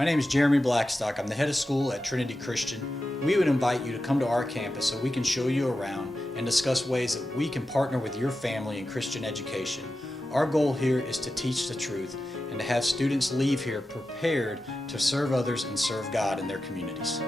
My name is Jeremy Blackstock. I'm the head of school at Trinity Christian. We would invite you to come to our campus so we can show you around and discuss ways that we can partner with your family in Christian education. Our goal here is to teach the truth and to have students leave here prepared to serve others and serve God in their communities.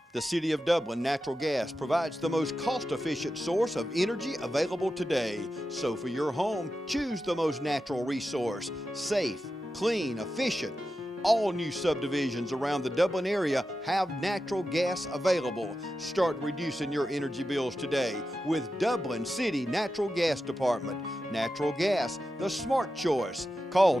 The City of Dublin Natural Gas provides the most cost-efficient source of energy available today. So for your home, choose the most natural resource. Safe, clean, efficient. All new subdivisions around the Dublin area have natural gas available. Start reducing your energy bills today with Dublin City Natural Gas Department. Natural gas, the smart choice. Call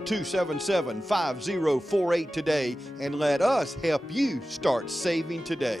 277-5048 today and let us help you start saving today.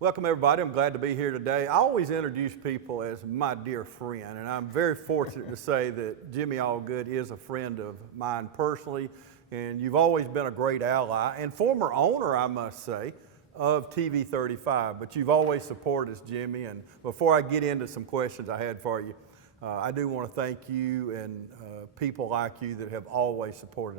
Welcome everybody, I'm glad to be here today. I always introduce people as my dear friend, and I'm very fortunate to say that Jimmy Allgood is a friend of mine personally, and you've always been a great ally, and former owner, I must say, of TV 35, but you've always supported us, Jimmy, and before I get into some questions I had for you, I do want to thank you and people like you that have always supported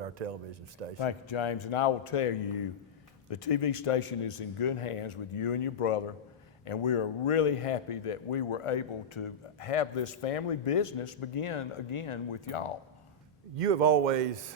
our television station. Thank you, James, and I will tell you, the TV station is in good hands with you and your brother, and we are really happy that we were able to have this family business begin again with y'all. You have always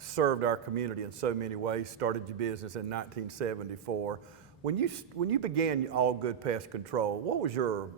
served our community in so many ways, started your business in 1974. When you began Allgood Pest Control, what was your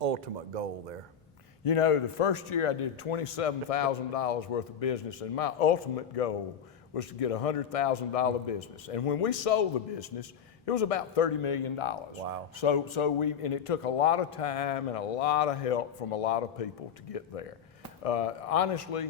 ultimate goal there? You know, the first year I did $27,000 worth of business, and my ultimate goal was to get a $100,000 business. And when we sold the business, it was about $30 million. Wow. So and it took a lot of time and a lot of help from a lot of people to get there. Honestly,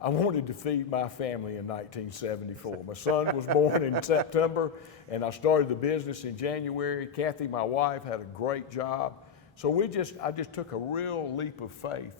I wanted to feed my family in 1974. My son was born in September, and I started the business in January. Kathy, my wife, had a great job. So I just took a real leap of faith.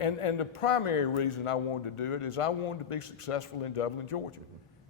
And the primary reason I wanted to do it is I wanted to be successful in Dublin, Georgia.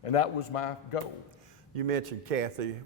And that was my goal. You mentioned Kathy.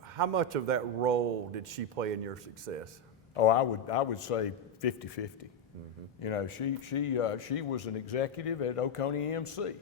How much of that role did she play in your success? Oh, I would say 50-50. You know, she was an executive at Oconee EMC,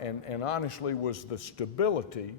and honestly was the stability,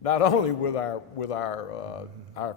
not only with our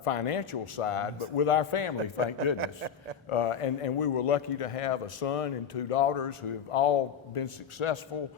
financial side, but with our family, thank goodness. And we were lucky to have a son and two daughters who have all been successful.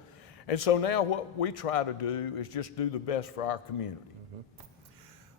And so now what we try to do is just do the best for our community.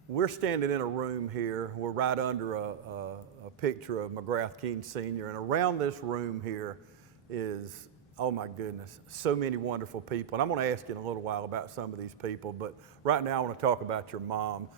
We're standing in a room here. We're right under a picture of McGrath King Sr. And around this room here is, oh my goodness, so many wonderful people. And I'm going to ask you in a little while about some of these people, but right now I want to talk about your mom.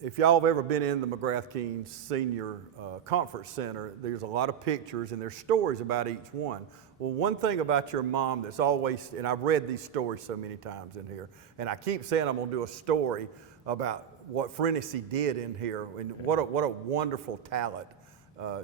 If y'all have ever been in the McGrath King Senior Conference Center, there's a lot of pictures and there's stories about each one. Well, one thing about your mom that's always, and I've read these stories so many times in here, and I keep saying I'm going to do a story about what Frenessy did in here, and what a wonderful talent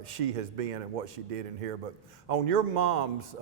she has been and what she did in here. But on your mom's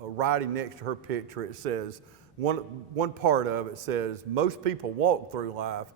writing next to her picture, it says, one part of it says, most people walk through life,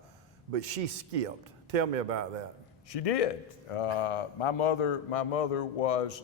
but she skipped. Tell me about that. She did. My mother was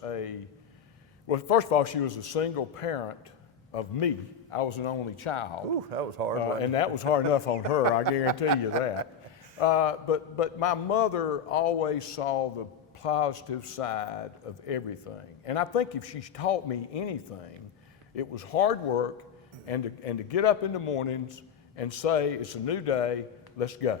well, first of all, she was a single parent of me. I was an only child. Ooh, that was hard. And that was hard enough on her, I guarantee you that. But my mother always saw the positive side of everything. And I think if she's taught me anything, it was hard work and to get up in the mornings and say, it's a new day, let's go.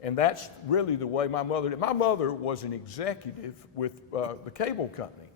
And that's really the way my mother did. My mother was an executive with the cable company.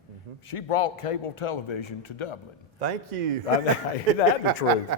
She brought cable television to Dublin. Thank you. Isn't that the truth?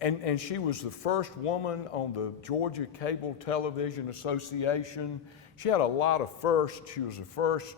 And she was the first woman on the Georgia Cable Television Association. She had a lot of firsts. She was the first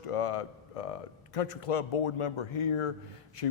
country club board member here. She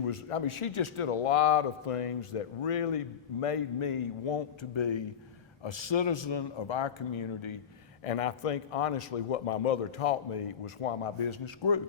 just did a lot of things that really made me want to be a citizen of our community. And I think, honestly, what my mother taught me was why my business grew.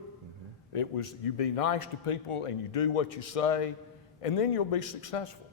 It was, you be nice to people and you do what you say, and then you'll be successful.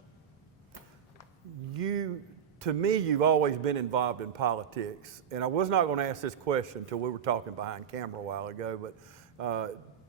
To me, you've always been involved in politics, and I was not going to ask this question until we were talking behind camera a while ago, but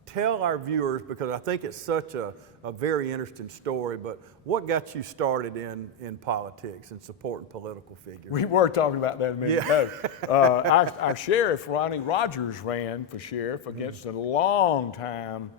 tell our viewers, because I think it's such a very interesting story, but what got you started in politics and supporting political figures? We were talking about that a minute ago. Our sheriff, Ronnie Rogers, ran for sheriff against a long-time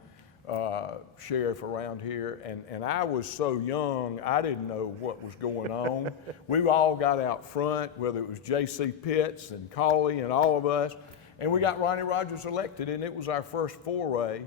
sheriff around here, and I was so young, I didn't know what was going on. We all got out front, whether it was J.C. Pitts and Cawley and all of us, and we got Ronnie Rogers elected, and it was our first foray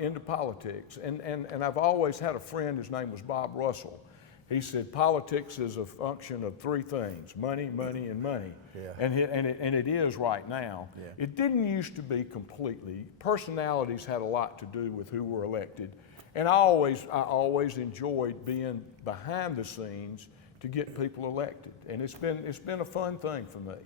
into politics. And I've always had a friend, his name was Bob Russell. He said, politics is a function of three things: money, money, and money. Yeah. And it is right now. Yeah. It didn't used to be completely. Personalities had a lot to do with who were elected. And I always enjoyed being behind the scenes to get people elected. And it's been a fun thing for me.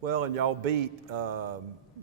Well, and y'all beat,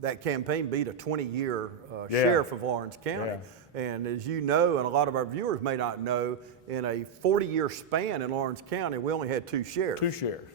that campaign beat a 20-year sheriff of Lawrence County. Yeah. And as you know, and a lot of our viewers may not know, in a 40-year span in Lawrence County, we only had two sheriffs. Two sheriffs.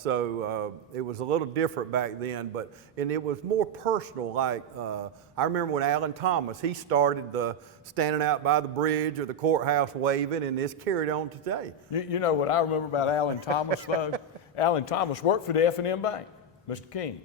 So it was a little different back then, and it was more personal. Like I remember when Alan Thomas, he started the standing out by the bridge or the courthouse waving, and it's carried on today. You know what I remember about Alan Thomas, though? Alan Thomas worked for the F&M Bank, Mr. King.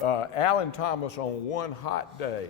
Alan Thomas, on one hot day,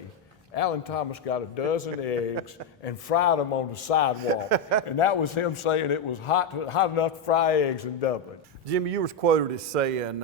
Alan Thomas got a dozen eggs and fried them on the sidewalk. And that was him saying it was hot enough to fry eggs in Dublin. Jimmy, you was quoted as saying,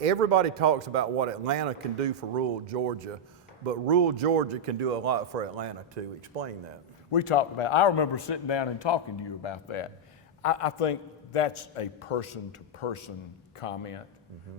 everybody talks about what Atlanta can do for rural Georgia, but rural Georgia can do a lot for Atlanta too. Explain that. We talked about it. I remember sitting down and talking to you about that. I think that's a person-to-person comment,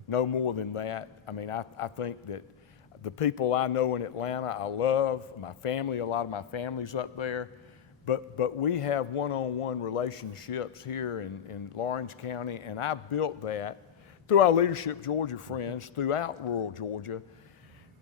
no more than that. I mean, I think that the people I know in Atlanta, I love, my family, a lot of my family's up there, but we have one-on-one relationships here in Lawrence County, and I built that through our Leadership Georgia friends throughout rural Georgia.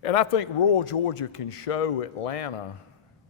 And I think rural Georgia can show Atlanta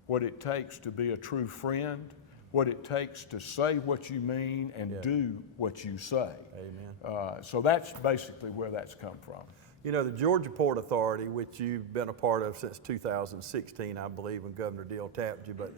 what it takes to be a true friend, what it takes to say what you mean and do what you say. Amen. So that's basically where that's come from. You know, the Georgia Port Authority, which you've been a part of since 2016, I believe, when Governor Deal tapped you, but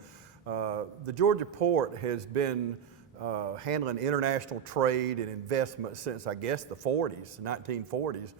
the Georgia Port has been handling international trade and investment since, I guess, the 1940s.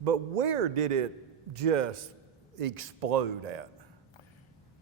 But where did it just explode at?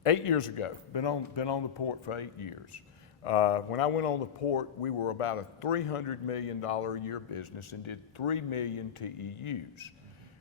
8 years ago. Been on the port for 8 years. When I went on the port, we were about a $300 million a year business and did 3 million TEUs.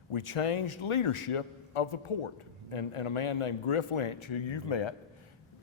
We changed leadership of the port, and a man named Griff Lynch, who you've met,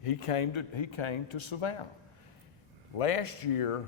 he came to Savannah. Last year,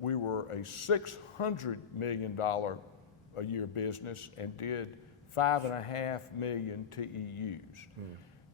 we were a $600 million a year business and did 5.5 million TEUs.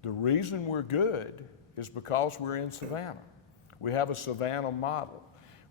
The reason we're good is because we're in Savannah. We have a Savannah model.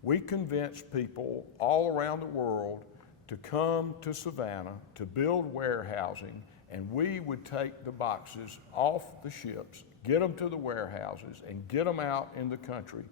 We convince people all around the world to come to Savannah to build warehousing, and we would take the boxes off the ships, get them to the warehouses, and get them out in the country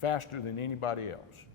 faster than anybody else.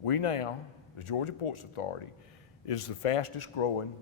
We now, the Georgia Ports Authority, is the fastest growing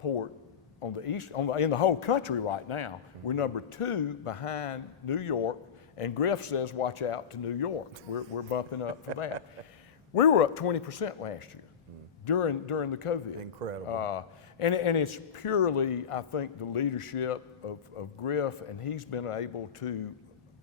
port on the east, in the whole country right now. We're number 2 behind New York, and Griff says, watch out to New York. We're bumping up for that. We were up 20% last year during the COVID. Incredible. And it's purely, I think, the leadership of Griff, and he's been able to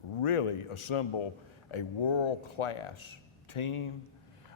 really assemble a world-class team.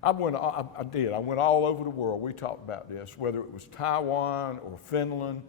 I went all over the world. We talked about this, whether it was Taiwan or Finland.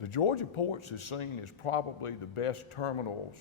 The Georgia ports is seen as probably the best terminals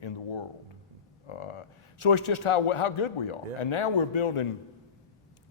in the world. So it's just how good we are. Yeah. And now we're building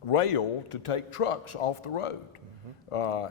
rail to take trucks off the road.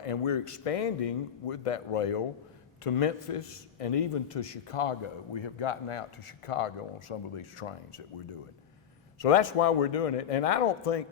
And we're expanding with that rail to Memphis and even to Chicago. We have gotten out to Chicago on some of these trains that we're doing. So that's why we're doing it. And I don't think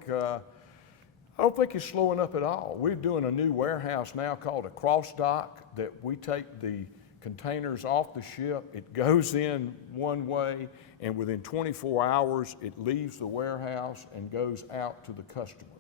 it's slowing up at all. We're doing a new warehouse now called a cross dock that we take the containers off the ship, it goes in one way, and within 24 hours, it leaves the warehouse and goes out to the customers.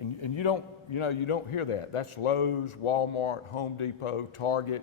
And you don't hear that. That's Lowe's, Walmart, Home Depot, Target.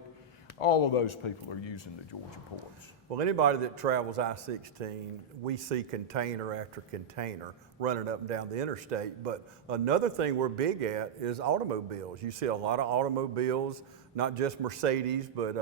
All of those people are using the Georgia ports. Well, anybody that travels I-16, we see container after container running up and down the interstate. But another thing we're big at is automobiles. You see a lot of automobiles, not just Mercedes, but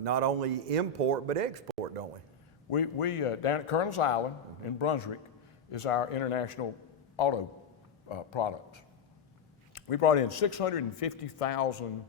not only import, but export, don't we? We down at Colonel's Island in Brunswick is our international auto products. We brought in 650,000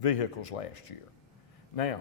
vehicles last year. Now,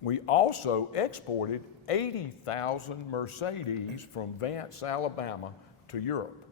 we also exported 80,000 Mercedes from Vance, Alabama to Europe.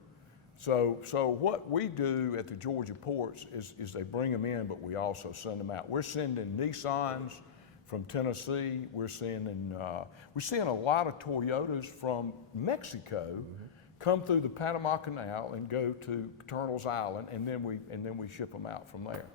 So what we do at the Georgia ports is they bring them in, but we also send them out. We're sending Nissans from Tennessee. We're seeing a lot of Toyotas from Mexico come through the Panama Canal and go to Colonel's Island, and then we ship them out from there.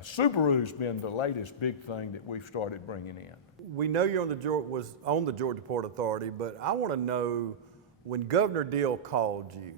Subaru's been the latest big thing that we've started bringing in. We know you're on the Georgia Port Authority, but I want to know, when Governor Deal called you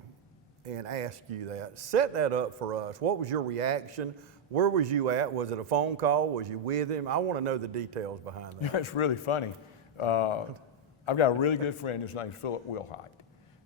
and asked you that, set that up for us. What was your reaction? Where was you at? Was it a phone call? Was you with him? I want to know the details behind that. It's really funny. I've got a really good friend. His name's Philip Wilhite.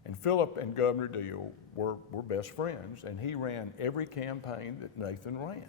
And Philip and Governor Deal were best friends, and he ran every campaign that Nathan ran.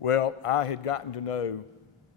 Well, I had gotten to know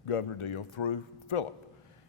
Governor Deal through Philip.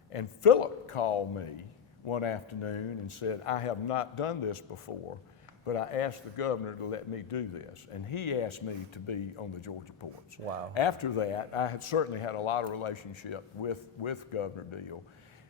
And Philip called me one afternoon and said, I have not done this before, but I asked the governor to let me do this. And he asked me to be on the Georgia ports. Wow. After that, I had certainly had a lot of relationship with Governor Deal,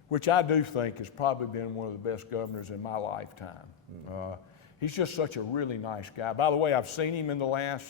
which I do think has probably been one of the best governors in my lifetime. He's just such a really nice guy. By the way, I've seen him in the last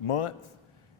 month,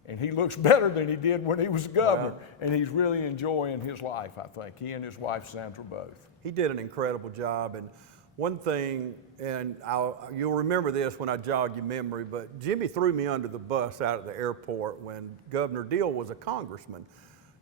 and he looks better than he did when he was governor. Wow. And he's really enjoying his life, I think. He and his wife, Sandra, both. He did an incredible job. And one thing, and you'll remember this when I jog your memory, but Jimmy threw me under the bus out at the airport when Governor Deal was a congressman.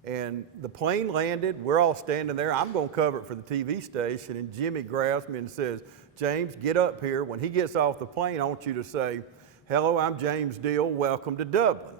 And the plane landed, we're all standing there. I'm going to cover it for the TV station. And Jimmy grabs me and says, James, get up here. When he gets off the plane, I want you to say, hello, I'm James Deal. Welcome to Dublin.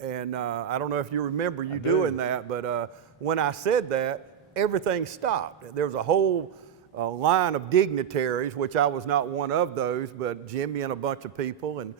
And I don't know if you remember doing that, but when I said that, everything stopped. There was a whole line of dignitaries, which I was not one of those, but Jimmy and a bunch of people, and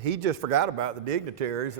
he just forgot about the dignitaries.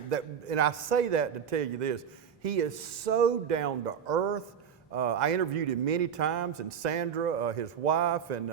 And I say that to tell you this, he is so down to earth. I interviewed him many times, and Sandra, his wife, and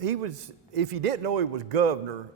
if you didn't know he was governor,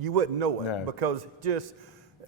you wouldn't know it. No. Because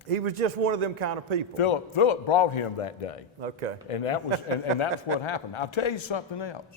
he was just one of them kind of people. Philip brought him that day. Okay. And that was and that's what happened. I'll tell you something else.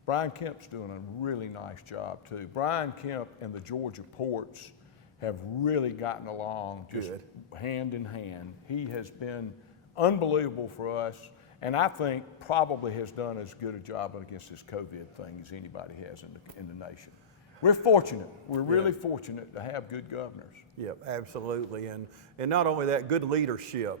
Brian Kemp's doing a really nice job too. Brian Kemp and the Georgia ports have really gotten along just hand in hand. He has been unbelievable for us, and I think probably has done as good a job against this COVID thing as anybody has in the nation. We're fortunate. We're really fortunate to have good governors. Yep, absolutely. And not only that, good leadership.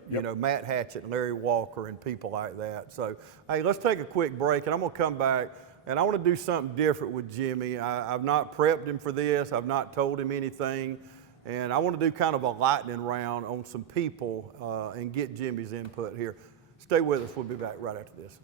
Yep. You know, Matt Hatchett and Larry Walker and people like that. So, hey, let's take a quick break, and I'm going to come back, and I want to do something different with Jimmy. I've not prepped him for this. I've not told him anything. And I want to do kind of a lightning round on some people and get Jimmy's input here. Stay with us. We'll be back right after this.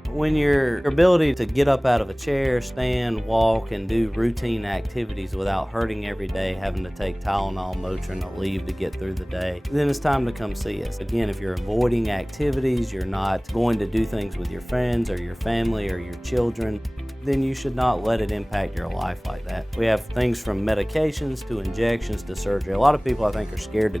When your ability to get up out of a chair, stand, walk, and do routine activities without hurting every day, having to take Tylenol, Motrin, or leave to get through the day, then it's time to come see us. Again, if you're avoiding activities, you're not going to do things with your friends or your family or your children, then you should not let it impact your life like that. We have things from medications to injections to surgery. A lot of people, I think, are scared to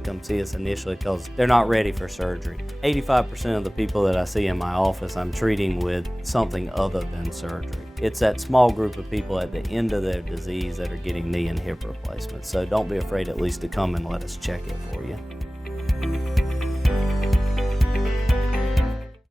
come see us initially because they're not ready for surgery. 85% of the people that I see in my office, I'm treating with something other than surgery. It's that small group of people at the end of their disease that are getting knee and hip replacements. So don't be afraid at least to come and let us check it for you.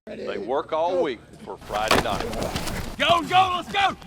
They work all week for Friday night. Go, let's go! Go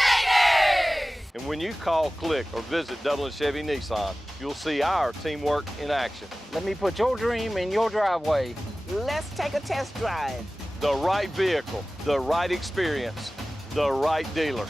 Crusaders! And when you call, click, or visit Dublin Chevy Nissan, you'll see our teamwork in action. Let me put your dream in your driveway. Let's take a test drive. The right vehicle, the right experience, the right dealer.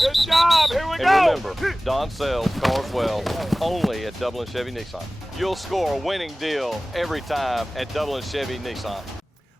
Good job, here we And remember, Don sells cars well, only at Dublin Chevy Nissan. You'll score a winning deal every time at Dublin Chevy Nissan.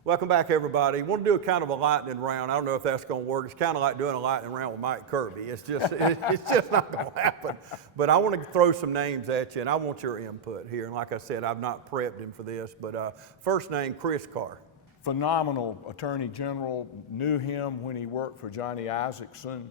Welcome back, everybody. Want to do a kind of a lightning round. I don't know if that's going to work. It's kind of like doing a lightning round with Mike Kirby. It's just not going to happen. But I want to throw some names at you, and I want your input here. And like I said, I've not prepped him for this. But first name, Chris Carr. Phenomenal Attorney General. Knew him when he worked for Johnny Isaacson.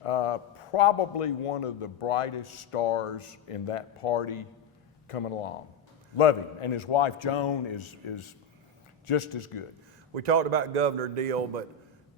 Probably one of the brightest stars in that party coming along. Love him. And his wife, Joan, is just as good. We talked about Governor Deal, but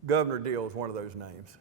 Governor Deal is one of those names.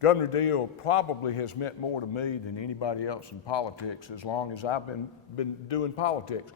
Governor Deal probably has meant more to me than anybody else in politics as long as I've been doing politics,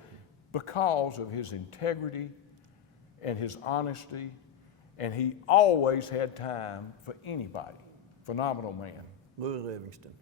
because of his integrity and his honesty, and he always had time for anybody. Phenomenal man. Louis Livingston.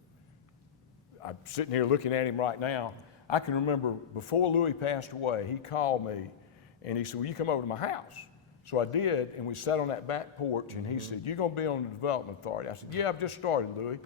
I'm sitting here looking at him right now. I can remember before Louis passed away, he called me and he said, "Will you come over to my house?" So I did, and we sat on that back porch, and he said, "You're going to be on the Development Authority." I said, "Yeah, I've just started, Louis."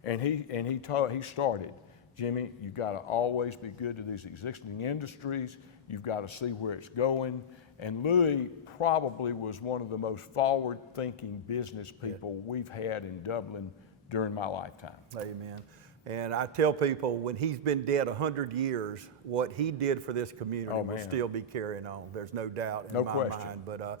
And he started, "Jimmy, you've got to always be good to these existing industries. You've got to see where it's going." And Louis probably was one of the most forward-thinking business people we've had in Dublin during my lifetime. Amen. And I tell people, when he's been dead 100 years, what he did for this community will still be carrying on. There's no doubt in my mind. But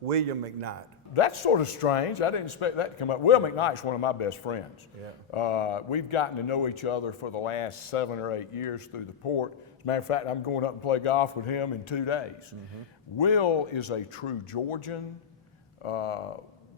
William McKnight. That's sort of strange. I didn't expect that to come up. Will McKnight's one of my best friends. Yeah. We've gotten to know each other for the last 7 or 8 years through the port. As a matter of fact, I'm going up and play golf with him in 2 days. Mm-hmm. Will is a true Georgian.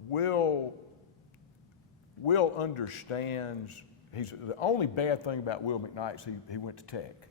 Will understands. The only bad thing about Will McKnight is he went to Tech.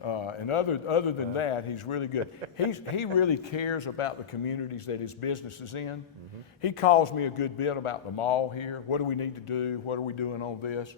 And other than that, he's really good. He really cares about the communities that his business is in. Mm-hmm. He calls me a good bit about the mall here. What do we need to do? What are we doing on this?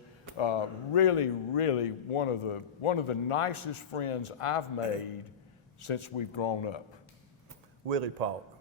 Really, really one of the nicest friends I've made since we've grown up. Willie Paulk.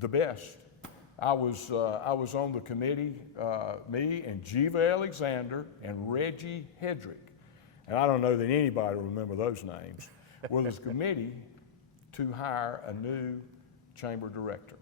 The best. I was on the committee, me and Jiva Alexander and Reggie Hedrick, and I don't know that anybody will remember those names. Well, this committee to hire a new chamber director,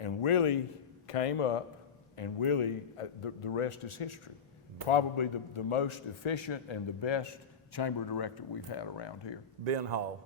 and Willie came up, and Willie, the rest is history. Probably the most efficient and the best chamber director we've had around here. Ben Hall.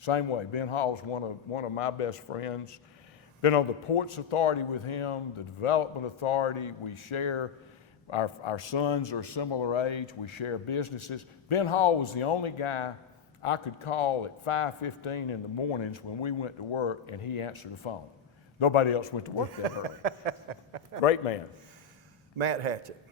Same way. Ben Hall's one of my best friends. Been on the Ports Authority with him, the Development Authority. We share, our sons are similar age. We share businesses. Ben Hall was the only guy I could call at 5:15 in the mornings when we went to work, and he answered the phone. Nobody else went to work that early. Great man. Matt Hatchett.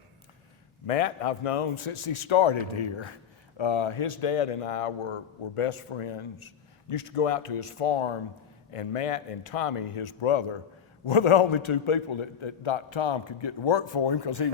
Matt, I've known since he started here. His dad and I were best friends. Used to go out to his farm, and Matt and Tommy, his brother, were the only 2 people that Tom could get to work for him, because he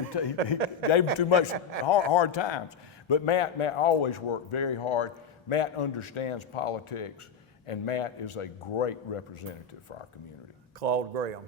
gave him too much hard times. But Matt always worked very hard. Matt understands politics, and Matt is a great representative for our community. Claude Graham.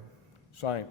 Same.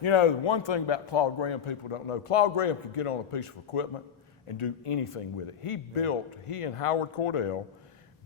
The one thing about Claude Graham people don't know, Claude Graham could get on a piece of equipment and do anything with it. He and Howard Cordell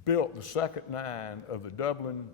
built the second 9 of the Dublin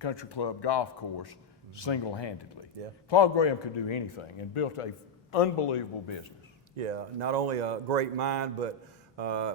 Country Club golf course single-handedly. Yeah. Claude Graham could do anything and built an unbelievable business. Yeah, not only a great mind, but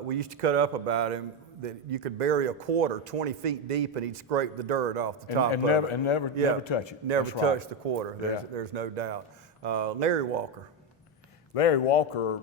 we used to cut up about him that you could bury a quarter 20 feet deep and he'd scrape the dirt off the top and of it. And never touch it. Never That's touch right. the quarter, Yeah. there's no doubt. Larry Walker. Larry Walker,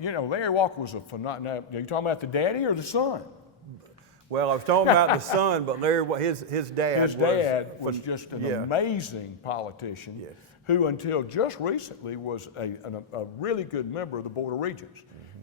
Larry Walker was a phenomenal. Are you talking about the daddy or the son? Well, I was talking about the son, but Larry, his dad was just an amazing politician, yes, who until just recently was a really good member of the Board of Regents. Mm-hmm.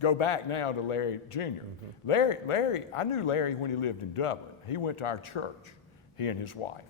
Go back now to Larry Jr. Mm-hmm. Larry, I knew Larry when he lived in Dublin. He went to our church, he and his wife.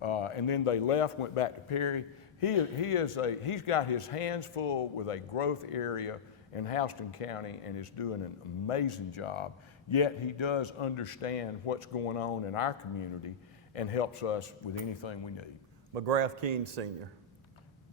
And then they left, went back to Perry. He's got his hands full with a growth area in Houston County and is doing an amazing job. Yet he does understand what's going on in our community and helps us with anything we need. McGrath Keene Sr.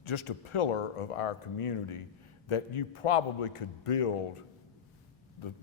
Just a pillar of our community that you probably could build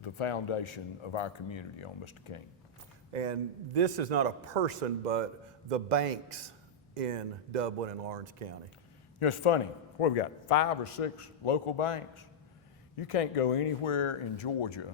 the foundation of our community on, Mr. King. And this is not a person, but the banks in Dublin and Lawrence County. You know, it's funny, what we've got 5 or 6 local banks. You can't go anywhere in Georgia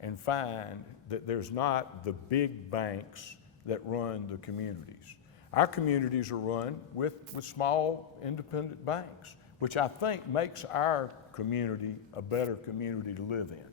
and find that there's not the big banks that run the communities. Our communities are run with small independent banks, which I think makes our community a better community to live in.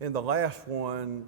And the last one,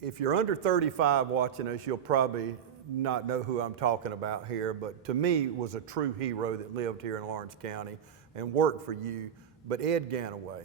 if you're under 35 watching us, you'll probably not know who I'm talking about here, but to me was a true hero that lived here in Lawrence County and worked for you, but Ed Ganaway.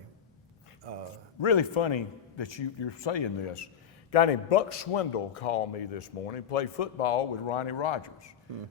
Really funny that you're saying this. A guy named Buck Swindle called me this morning, played football with Ronnie Rogers,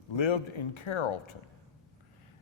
lived in Carrollton.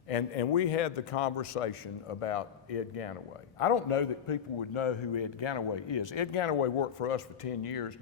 And we had the conversation about Ed Ganaway. I don't know that people would know who Ed Ganaway is. Ed Ganaway worked for us for 10 years,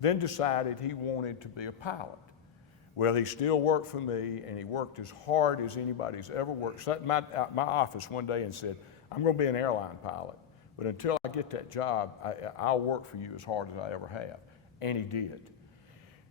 then decided he wanted to be a pilot. Well, he still worked for me, and he worked as hard as anybody's ever worked. Sat in my office one day and said, I'm going to be an airline pilot, but until I get that job, I'll work for you as hard as I ever have. And he did.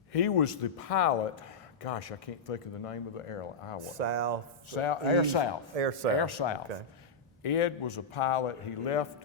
He was the pilot. Gosh, I can't think of the name of the airline. Air South. Okay. Ed was a pilot. He left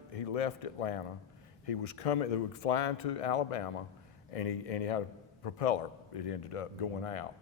Atlanta. He was coming. They were flying to Alabama, and he had a propeller. It ended up going out,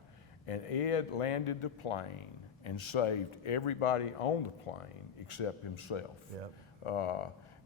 and Ed landed the plane and saved everybody on the plane except himself. Yep.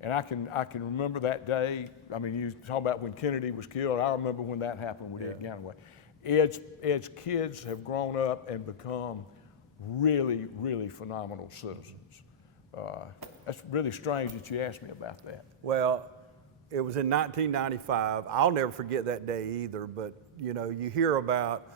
And I can remember that day. I mean, you talk about when Kennedy was killed. I remember when that happened with Ed Ganaway. Ed's kids have grown up and become really, really phenomenal citizens. That's really strange that you asked me about that. Well, it was in 1995. I'll never forget that day either, but you know, you hear about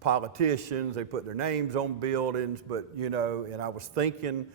politicians, they put their names on buildings, but you know, and I was thinking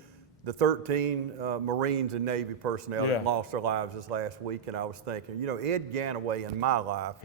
the 13 Marines and Navy personnel that lost their lives this last week, and I was thinking, you know, Ed Ganaway in my life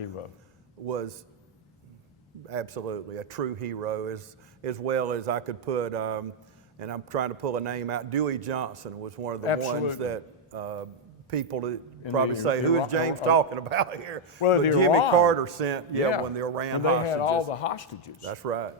was absolutely a true hero, as well as I could put, and I'm trying to pull a name out, Dewey Johnson was one of the ones that people that probably say, who is James talking about here? Well, but Jimmy Carter sent, when the Iran and they hostages. had all the hostages. That's right.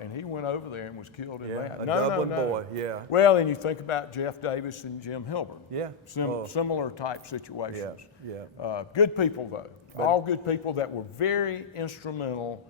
And he went over there and was killed in that. A Dublin boy, Well, and you think about Jeff Davis and Jim Hilburn. Yeah. Similar type situations. Yeah. Good people, though. All good people that were very instrumental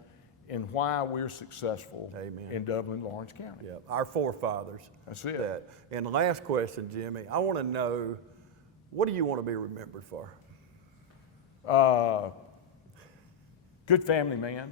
in why we're successful in Dublin, Lawrence County. Yeah. Our forefathers. That's it. And the last question, Jimmy, I want to know, what do you want to be remembered for? Good family man,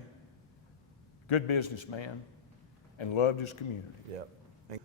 good businessman, and loved his community. Yep.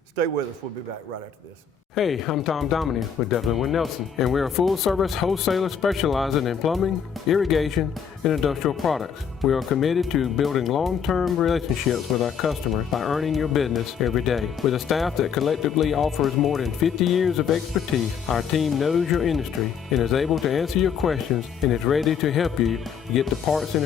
Stay with us. We'll be back right after this. Hey, I'm Tom Dominy with Dublin with Nelson, and we're a full-service wholesaler specializing in plumbing, irrigation, and industrial products. We are committed to building long-term relationships with our customers by earning your business every day. With a staff that collectively offers more than 50 years of expertise, our team knows your industry and is able to answer your questions and is ready to help you get the parts and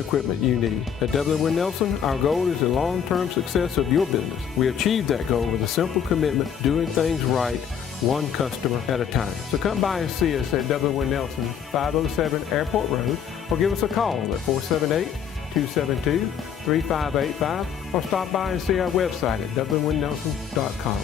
equipment you need. At Dublin with Nelson, our goal is the long-term success of your business. We achieve that goal with a simple commitment to doing things right, one customer at a time. So come by and see us at Dublin with Nelson, 507 Airport Road, or give us a call at 478-272-3585, or stop by and see our website at dublinwithnelson.com.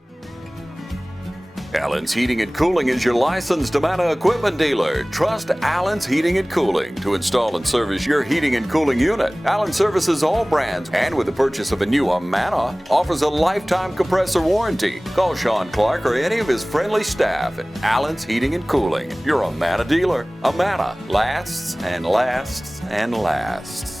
Allen's Heating and Cooling is your licensed Amana equipment dealer. Trust Allen's Heating and Cooling to install and service your heating and cooling unit. Allen services all brands, and with the purchase of a new Amana, offers a lifetime compressor warranty. Call Sean Clark or any of his friendly staff at Allen's Heating and Cooling, your Amana dealer. Amana lasts and lasts and lasts.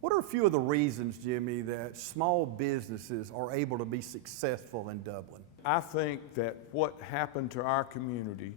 What are a few of the reasons, Jimmy, that small businesses are able to be successful in Dublin? I think that what happened to our community,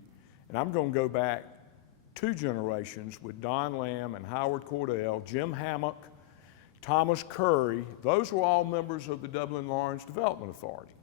and I'm going to go back 2 generations with Don Lamb and Howard Cordell, Jim Hammock, Thomas Curry, those were all members of the Dublin-Lawrence Development Authority.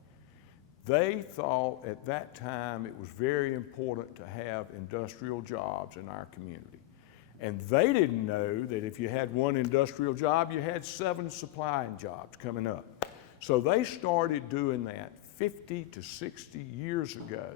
They thought at that time it was very important to have industrial jobs in our community. And they didn't know that if you had one industrial job, you had 7 supplying jobs coming up. So they started doing that 50 to 60 years ago.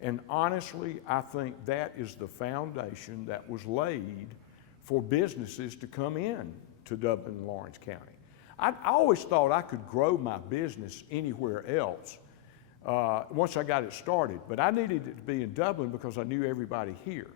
And honestly, I think that is the foundation that was laid for businesses to come in to Dublin and Lawrence County. I always thought I could grow my business anywhere else once I got it started, but I needed it to be in Dublin because I knew everybody here.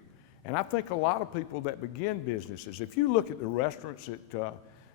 And I think a lot of people that begin businesses, if you look at the restaurants at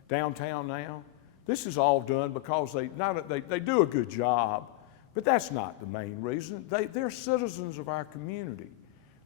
downtown now, this is all done because they do a good job, but that's not the main reason. They're citizens of our community.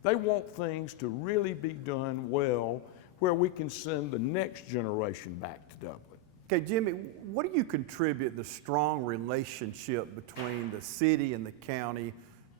They want things to really be done well where we can send the next generation back to Dublin. Okay, Jimmy, what do you contribute the strong relationship between the city and the county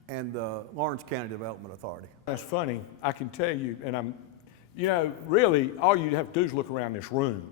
and the Lawrence County Development Authority? That's funny. I can tell you, and really, all you have to do is look around this room.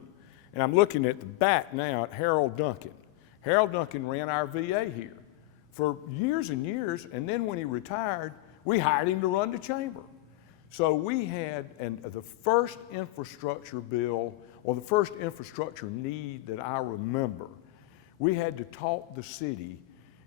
And I'm looking at the back now at Harold Duncan. Harold Duncan ran our VA here for years and years, and then when he retired, we hired him to run the chamber. So we had the first infrastructure bill, or the first infrastructure need that I remember, we had to talk the city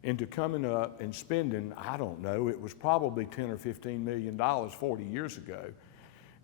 into coming up and spending, I don't know, it was probably $10 or $15 million 40 years ago.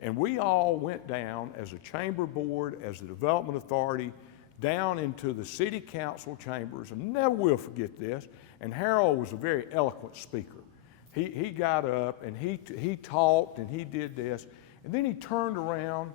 And we all went down as a chamber board, as the development authority, down into the city council chambers, and never will forget this, and Harold was a very eloquent speaker. He got up and he talked and he did this, and then he turned around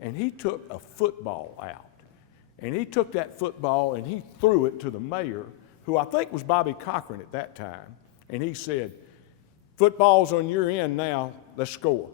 and he took a football out. And he took that football and he threw it to the mayor, who I think was Bobby Cochran at that time, and he said, "Football's on your end now, let's score."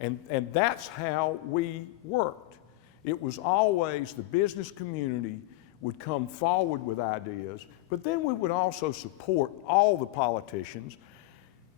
And that's how we worked. It was always the business community would come forward with ideas, but then we would also support all the politicians.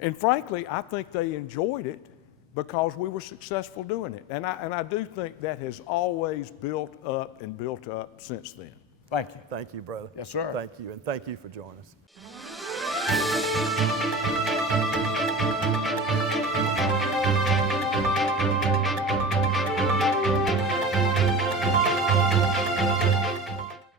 And frankly, I think they enjoyed it because we were successful doing it. And I do think that has always built up and built up since then. Thank you. Thank you, brother. Yes, sir. Thank you, and thank you for joining us.